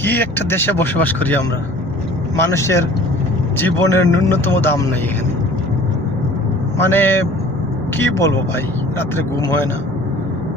কি একটা দেশে বসবাস করি আমরা। মানুষের জীবনের ন্যূনতম দাম নেই এখানে। মানে কি বলবো ভাই, রাত্রে ঘুম হয় না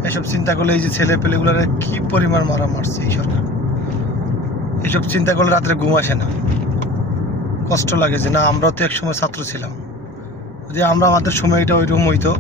এসব চিন্তা করলে। এই যে ছেলে পেলেগুলোর কি পরিমাণ মারছে এই সরকার, এসব চিন্তা করলে রাত্রে ঘুম আসে না। কষ্ট লাগে যে না, আমরাও তো একসময় ছাত্র ছিলাম, যদি আমরা আমাদের সময়টা ওইরকম হইতো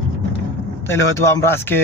তাহলে হয়তো আমরা আজকে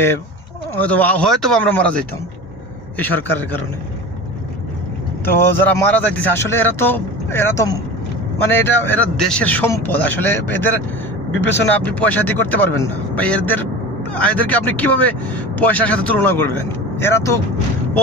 হয়তো আমরা মারা যেতাম এই সরকারের কারণে। তো যারা মারা যাইতেছে আসলে এরা তো মানে এরা দেশের সম্পদ। আসলে এদের বিবেচনা আপনি পয়সা দিয়ে করতে পারবেন না, বা এদেরকে আপনি কিভাবে পয়সার সাথে তুলনা করবেন? এরা তো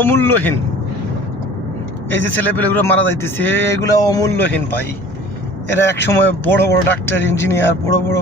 অমূল্যহীন। এই যে ছেলেপেলেগুলো মারা যাইতেছে এগুলো অমূল্যহীন ভাই। এরা একসময় বড় বড় ডাক্তার, ইঞ্জিনিয়ার, বড় বড়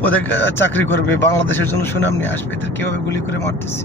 পদে চাকরি করবে, বাংলাদেশের জন্য সুনাম নিয়ে আসবে। এদের কীভাবে গুলি করে মারতেছে!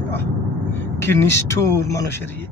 কি নিষ্ঠুর মানুষের ইয়ে।